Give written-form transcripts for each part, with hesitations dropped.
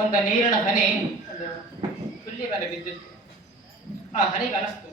ಒಂದು ನೀರಿನ ಹನಿ ಒಂದು ಹುಲ್ಲಿ ಮೇಲೆ ಬಿದ್ದಿತ್ತು. ಆ ಹನಿಗೆ ಅನಿಸ್ತು,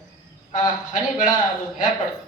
ಆ ಹನಿ ಬೆಳ ಅದು ಭಯ ಪಡ್ತು.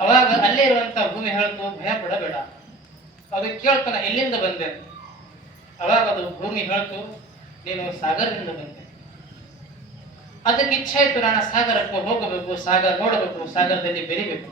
ಅವಾಗ ಅಲ್ಲೇ ಇರುವಂತ ಭೂಮಿ ಹೇಳ್ತು, ಭಯ ಪಡಬೇಡ. ಅದು ಕೇಳ್ತಾನ, ಎಲ್ಲಿಂದ ಬಂದೆ? ಅವಾಗ ಅದು ಭೂಮಿ ಹೇಳ್ತು, ನೀನು ಸಾಗರದಿಂದ ಬಂದೆ. ಅದಕ್ಕೆ ಇಚ್ಛೆ ಆಯ್ತು, ನಾನು ಸಾಗರಕ್ಕೆ ಹೋಗಬೇಕು, ಸಾಗರ ನೋಡಬೇಕು, ಸಾಗರದಲ್ಲಿ ಬೆರಿಬೇಕು.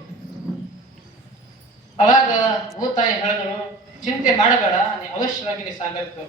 ಅವಾಗ ಭೂತಾಯಿ ಹೇಳಿದಳು, ಚಿಂತೆ ಮಾಡಬೇಡ, ನೀ ಅವಶ್ಯವಾಗಿ ನೀ ಸಾಗರಕ್ಕೆ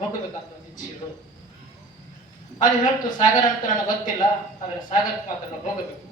ಹೋಗಬೇಕಂತ ಒಂದು ಇಚ್ಛೆ ಇರು. ಅದು ಹೇಳ್ತು, ಸಾಗರ ಅಂತ ನನಗೆ ಗೊತ್ತಿಲ್ಲ, ಆದ್ರೆ ಸಾಗರಕ್ಕೆ ಮಾತ್ರ ಹೋಗಬೇಕು.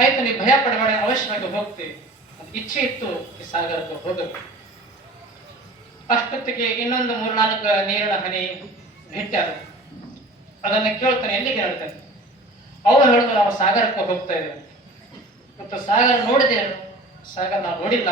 ಆಯ್ತು, ನೀ ಭಯ ಪಡಬೇಡ, ಅವಶ್ಯವಾಗಿ ಹೋಗ್ತೀವಿ. ಇಚ್ಛೆ ಇತ್ತು ಈ ಸಾಗರಕ್ಕೆ ಹೋಗಬೇಕು. ಅಷ್ಟೊತ್ತಿಗೆ ಇನ್ನೊಂದು 3-4 ನೀರಿನ ಹನಿ ಭೇಟಿಯಾದ. ಅದನ್ನ ಕೇಳ್ತಾನೆ, ಎಲ್ಲಿಗೆ ಹೇಳ್ತಾನೆ? ಅವ್ರು ಹೇಳಿದ್ರು, ನಾವು ಸಾಗರಕ್ಕೆ ಹೋಗ್ತಾ ಇದ್ದೇವೆ. ಮತ್ತು ಸಾಗರ ನೋಡಿದೆ? ಸಾಗರ ನಾವು ನೋಡಿಲ್ಲ,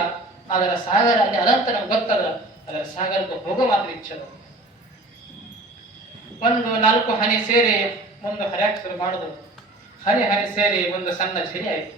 ಆದರೆ ಸಾಗರ ಅಲ್ಲಿ ಅದಂತ ನಮ್ಗೆ ಗೊತ್ತದ, ಅದರ ಸಾಗರಕ್ಕೆ ಹೋಗೋ ಮಾತ್ರ ಇಚ್ಛೆ. ಒಂದು 4 ಹನಿ ಸೇರಿ ಒಂದು ಹರಿಯಾಕ ಶುರು ಮಾಡುದು. ಹನಿ ಹನಿ ಸೇರಿ ಒಂದು ಸಣ್ಣ ಝರಿ ಆಯ್ತು.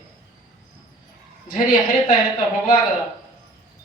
ಝರಿ ಹರಿತಾ ಹೋಗುವಾಗ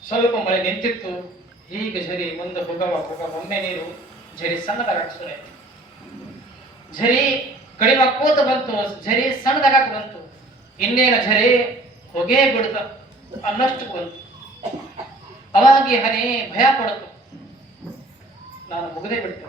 ಸ್ವಲ್ಪ ಮಳೆ ನಿಂತಿತ್ತು. ಈಗ ಝರಿ ಮುಂದೆ ಹೋಗುವ ಒಮ್ಮೆ ನೀರು ಝರಿ ಸಣ್ಣದಾಗಕ್ಕೆ ಶುರು ಆಯ್ತು. ಝರಿ ಕಡಿಮೆ ಕೂತ ಬಂತು, ಝರಿ ಸಣ್ಣದಾಗ ಬಂತು. ಇನ್ನೇನ ಝರಿ ಹೊಗೆ ಬಿಡ್ತ ಅನ್ನಷ್ಟು ಬಂತು. ಅವಾಗ ಹನಿ ಭಯ ಪಡ್ತು, ನಾನು ಮುಗದೆ ಬಿಡ್ತು.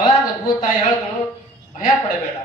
ಅವಾಗ ಭೂತಾಯಿ ಹೇಳಿದಳು, ಭಯ ಪಡಬೇಡ,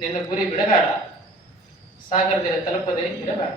ನಿನ್ನ ಗುರಿ ಬಿಡಬೇಡ, ಸಾಗರದಲ್ಲಿ ತಲುಪದೆ ಇರಬೇಡ,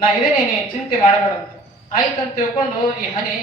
ನಾ ಇದೇನೇನೆ, ಚಿಂತೆ ಮಾಡಬೇಡ ಅಂತ. ಆಯ್ತಂತ ತಿಳ್ಕೊಂಡು ಈ ಹನಿ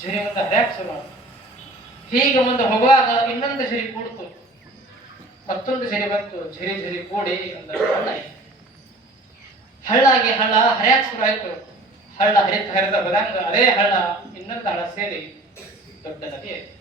ಝರಿ ಮುಂದೆ ಹರಿಯಾಕ ಶುರು ಮಾಡ. ಹೀಗೆ ಮುಂದೆ ಹೋಗುವಾಗ ಇನ್ನೊಂದು ಝರಿ ಕೂಡ್ತು, ಮತ್ತೊಂದು ಝರಿ ಬಂತು. ಝರಿ ಝರಿ ಕೂಡಿ ಒಂದು ಹಳ್ಳ ಆಯ್ತು. ಹಳ್ಳಾಗಿ ಹಳ್ಳ ಹರಿಯಾಕ ಶುರು ಆಯ್ತು. ಹಳ್ಳ ಹರಿದ ಹೋದಂಗ ಅದೇ ಹಳ್ಳ ಇನ್ನೊಂದು ಹಳ್ಳ ಸೇರಿ ದೊಡ್ಡ ನದಿ ಆಯ್ತು.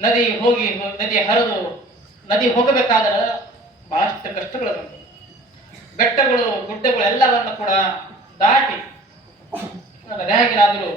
ನದಿ ಹೋಗಿ ನದಿ ಹರಿದು ನದಿ ಹೋಗಬೇಕಾದ್ರೆ ಬಹಳಷ್ಟು ಕಷ್ಟಗಳು ಬಂತು. ಬೆಟ್ಟಗಳು ಗುಡ್ಡಗಳು ಎಲ್ಲವನ್ನು ಕೂಡ ದಾಟಿ ನದಿಯಾಗಿರಾದರೂ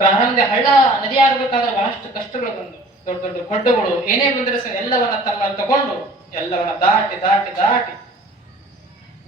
ಪ್ರಾರಂಭ ಹಳ್ಳ ನದಿ ಆಗಬೇಕಾದ್ರೆ ಬಹಳಷ್ಟು ಕಷ್ಟಗಳು ಬಂದು, ದೊಡ್ಡ ದೊಡ್ಡ ಕೊಡ್ಡಗಳು ಏನೇ ಬಂದರೆ ಸಹ ಎಲ್ಲವನ್ನ ತಮ್ಮ ತಗೊಂಡು ಎಲ್ಲವನ್ನ ದಾಟಿ ದಾಟಿ ದಾಟಿ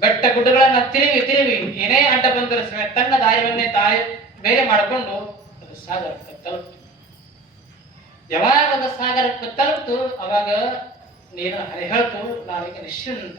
ಬೆಟ್ಟ ಗುಡ್ಡಗಳನ್ನ ತಿರುವಿ ಏನೇ ಅಡ್ಡ ಬಂದರೆ ಸಹ ತನ್ನ ದಾರಿಯನ್ನೇ ಬೇರೆ ಮಾಡಿಕೊಂಡು ಅದು ಸಾಗರಕ್ಕೆ ತಲುಪ್ತು. ಯಾವಾಗ ಅದು ಸಾಗರಕ್ಕೆ ತಲುಪ್ತು ಅವಾಗ ನೀನು ಹನಿ ಹೇಳ್ತು, ನಾವೀಗ ನಿಶ್ಚಿಂತ,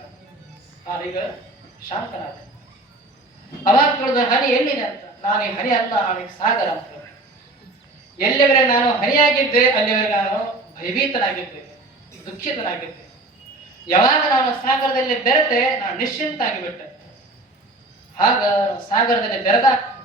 ನಾವೀಗ ಶಾಂತನಾದ. ಅವಾಗ ಕೇಳಿದ, ಹನಿ ಎಲ್ಲಿದೆ ಅಂತ. ನಾನು ಈ ಹನಿ ಅಲ್ಲ, ನಾವೀಗ ಸಾಗರ ಅಂತ. ಎಲ್ಲಿವರೆ ನಾನು ಹನಿಯಾಗಿದ್ದೆ ಅಲ್ಲಿವರೆ ನಾನು ಭಯಭೀತನಾಗಿದ್ದೆ, ದುಃಖಿತನಾಗಿದ್ದೆ. ಯಾವಾಗ ನಾನು ಸಾಗರದಲ್ಲಿ ಬೆರೆತೆ ನಾನು ನಿಶ್ಚಿಂತ ಆಗಿಬಿಟ್ಟೆ. ಆಗ ಸಾಗರದಲ್ಲಿ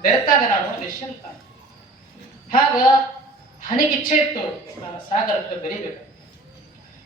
ಬೆರೆತಾಗ ನಾನು ನಿಶ್ಚಿಂತ. ಆಗ ಹನಿಗೆ ಇಚ್ಛೆ ಇತ್ತು, ನಾನು ಸಾಗರಕ್ಕೆ ಬೆರಿಬೇಕು.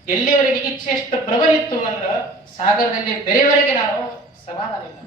ಎಲ್ಲಿವರೆಗೆ ಇಚ್ಛೆ ಎಷ್ಟು ಪ್ರಬಲ ಇತ್ತು ಅಂದ್ರೆ ಸಾಗರದಲ್ಲಿ ಬೆರೆಯವರೆಗೆ ನಾನು ಸಮಾಧಾನ ಇಲ್ಲ.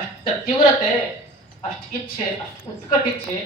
ಅಷ್ಟ ತೀವ್ರತೆ, ಅಷ್ಟು ಇಚ್ಛೆ, ಅಷ್ಟು ಉತ್ಕಟ ಇಚ್ಛೆ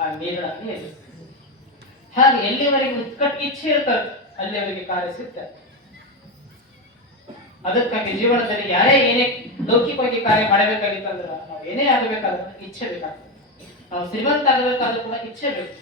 ಆ ನೀರಿನ ಹನಿಯಲ್ಲಿ. ಹಾಗೆ ಎಲ್ಲಿವರೆಗೆ ಉತ್ಕಟ ಇಚ್ಛೆ ಇರ್ತದೆ ಅಲ್ಲಿವರೆಗೆ ಕಾರ್ಯ ಸಿಗ್ತದೆ. ಅದಕ್ಕಾಗಿ ಜೀವನದಲ್ಲಿ ಯಾರೇ ಏನೇ ಲೌಕಿಕವಾಗಿ ಕಾರ್ಯ ಮಾಡಬೇಕಾಗಿತ್ತಂದ್ರೆ ನಾವು ಏನೇ ಆಗಬೇಕಾದ್ರೆ ಇಚ್ಛೆ ಬೇಕಾಗ್ತದೆ. ನಾವು ಶ್ರೀಮಂತ ಆಗಬೇಕಾದ್ರೂ ಕೂಡ ಇಚ್ಛೆ ಬೇಕು.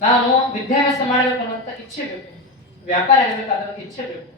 ನಾನು ವಿದ್ಯಾಭ್ಯಾಸ ಮಾಡಬೇಕನ್ನುವಂತ ಇಚ್ಛೆ ಬೇಕು. ವ್ಯಾಪಾರ ಆಗಬೇಕಾದ್ರೆ ಇಚ್ಛೆ ಬೇಕು.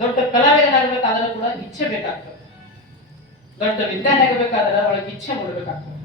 ದೊಡ್ಡ ಕಲಾವಿದನಾಗಬೇಕಾದ್ರೂ ಕೂಡ ಇಚ್ಛೆ ಬೇಕಾಗ್ತದೆ. ದೊಡ್ಡ ವಿಜ್ಞಾನಿ ಆಗಬೇಕಾದ್ರೆ ಒಳಗೆ ಇಚ್ಛೆ ಮೂಡಬೇಕಾಗ್ತದೆ.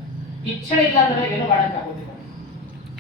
ಇಚ್ಛೆ ಇಲ್ಲ ಅಂದ್ರೆ ಏನು ಮಾಡಕ್ಕಾಗೋದಿಲ್ಲ.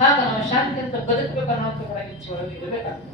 ಹಾಗ ನಾವು ಶಾಂತಿಯಿಂದ ಬದುಕಬೇಕನ್ನುವಂತ ಕೂಡ ಇಚ್ಛೆ ಒಳಗೆ ಇರಬೇಕಾಗ್ತದೆ.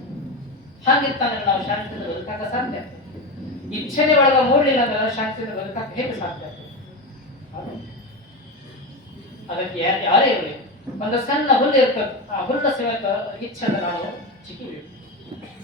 ಹಾಗಿರ್ತಾನೆ ನಾವು ಶಾಂತಿಯಿಂದ ಬದುಕಾಕ ಸಾಧ್ಯ. ಇಚ್ಛೆನೆ ಒಳಗ ಮೂಡಲಿಲ್ಲ ಅಂದ್ರೆ ಶಾಂತಿಯಿಂದ ಬದುಕಾಕ ಹೇಗೆ ಸಾಧ್ಯ? ಅದಕ್ಕೆ ಯಾರೇ ಇರಲಿ, ಒಂದು ಸಣ್ಣ ಹುಲ್ಲು ಇರ್ತದೆ, ಆ ಹುಲ್ಲ ಸಮೇತ ಇಚ್ಛೆನ ನಾವು ಚಿಕ್ಕಿಬೇಕು.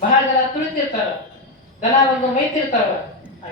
ಬಹಳ ಜನ ತುಳಿತಿರ್ತಾರ, ದನ ಒಂದು ಮೈತಿರ್ತಾವ,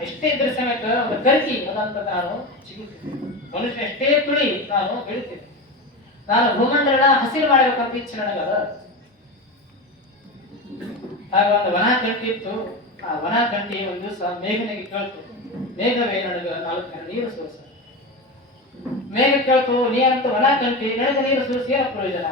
ಎಷ್ಟೇ ಇದ್ರೆ ಸಮೇತ ಒಂದು ಗರ್ಕಿ ಅದಂತ ನಾನು ಚಿಗುತ್ತೀನಿ. ಮನುಷ್ಯ ಎಷ್ಟೇ ತುಳಿ ನಾನು ಬೆಳಿತೀನಿ. ನಾನು ಭೂಮಂಡಲ ಹಸಿರು ಮಾಡಬೇಕಂತ ಇಚ್ಛೆ ನನಗದ. ಆಗ ಒಂದು ವನ ಕಂಟಿ ಇತ್ತು. ಆ ವನ ಕಂಟಿ ಒಂದು ದಿವಸ ಮೇಘನಿಗೆ ಕೇಳ್ತು, ಮೇಘವೇ ನನಗ 4 ನೀರು ಸೋಸ. ಮೇಘ ಕೇಳ್ತು, ನೀ ಅಂತ ವನ ಕಂಟಿ ನನಗೆ ನೀರು ಸುರಿಸಿ ಏನೋ ಪ್ರಯೋಜನ?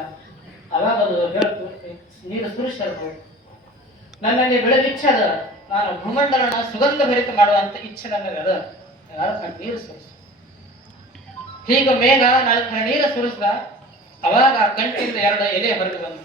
ಅವಾಗ ಅದು ಹೇಳ್ತು, ನೀರು ಸುರಿಸಬಹುದು, ನನ್ನಲ್ಲಿ ಬೆಳೆದ ಇಚ್ಛೆ ಅದ, ನಾನು ಭೂಮಂಡಲನ ಸುಗಂಧ ಭರಿತ ಮಾಡುವಂತ ಇಚ್ಛೆ ನನಗೆ ಅದ, 4 ನೀರು ಸುರಿಸು. ಹೀಗ ಮೇಘ 4 ನೀರು ಸುರಿಸ್ದ. ಅವಾಗ ಆ ಕಂಟಿಯಿಂದ 2 ಎಲೆ ಹೊರಗೆ ಬಂದು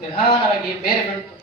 ನಿಧಾನವಾಗಿ ಬೇರೆ ಬಿಡ್ತು.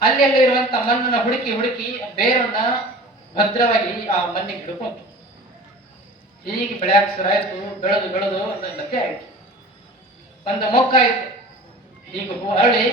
ಅಲ್ಲಿ ಇರುವಂತ ಮಣ್ಣನ್ನ ಹುಡುಕಿ ಬೇರನ್ನ ಭದ್ರವಾಗಿ ಆ ಮಣ್ಣಿಗೆ ಹಿಡ್ಕೊಂತು. ಹೀಗೆ ಬೆಳೆಯಾಕ ಶುರು ಆಯ್ತು. ಬೆಳೆದು ಬೆಳೆದು ಒಂದು ಲತೆ ಆಯ್ತು, ಒಂದು ಮೊಕ್ಕಾಯ್ತು. ಹೀಗೆ ಹೂ ಅರಳಿ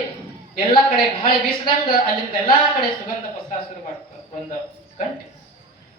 ಎಲ್ಲಾ ಕಡೆ ಗಾಳಿ ಬೀಸದಂಗ ಅಲ್ಲಿಂದ ಎಲ್ಲಾ ಕಡೆ ಸುಗಂಧ ಪಸರ ಶುರು ಮಾಡ್ತು. ಒಂದು ಗಂಟೆ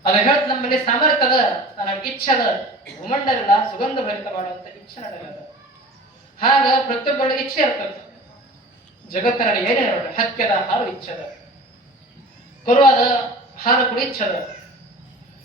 ಅದು ಹೇಳ್ತ ನಮ್ಮಲ್ಲಿ ಸಾಮರ್ಥ್ಯದ, ನಮ್ಗೆ ಇಚ್ಛದ, ಭೂಮಂಡಲ ಸುಗಂಧ ಭರಿತ ಮಾಡುವಂತ ಇಚ್ಛೆ ನಡೆಯದ. ಹಾಗ ಪ್ರತಿಯೊಬ್ಬರ ಇಚ್ಛೆ ಇರ್ತದೆ ಜಗತ್ತಿನಲ್ಲಿ. ಏನೇ ನೋಡ್ರಿ, ಹತ್ಯದ ಹಾಲು ಇಚ್ಛದ, ಕರುವಾದ ಹಾಲು ಕೂಡ ಇಚ್ಛದ.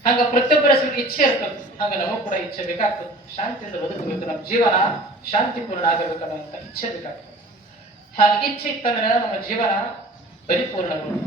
ಹಂಗ ಪ್ರತಿಯೊಬ್ಬರ ಇಚ್ಛೆ ಇರ್ತದೆ. ಹಂಗ ನಮಗೂ ಕೂಡ ಇಚ್ಛೆ ಬೇಕಾಗ್ತದೆ. ಶಾಂತಿಯಿಂದ ಬದುಕಬೇಕು, ನಮ್ಮ ಜೀವನ ಶಾಂತಿಪೂರ್ಣ ಆಗಬೇಕು ಅನ್ನುವಂತ ಇಚ್ಛೆ ಬೇಕಾಗ್ತದೆ. ಹಾಗೆ ಇಚ್ಛೆ ಇತ್ತಂದ್ರೆ ನಮ್ಮ ಜೀವನ ಪರಿಪೂರ್ಣಗಳು.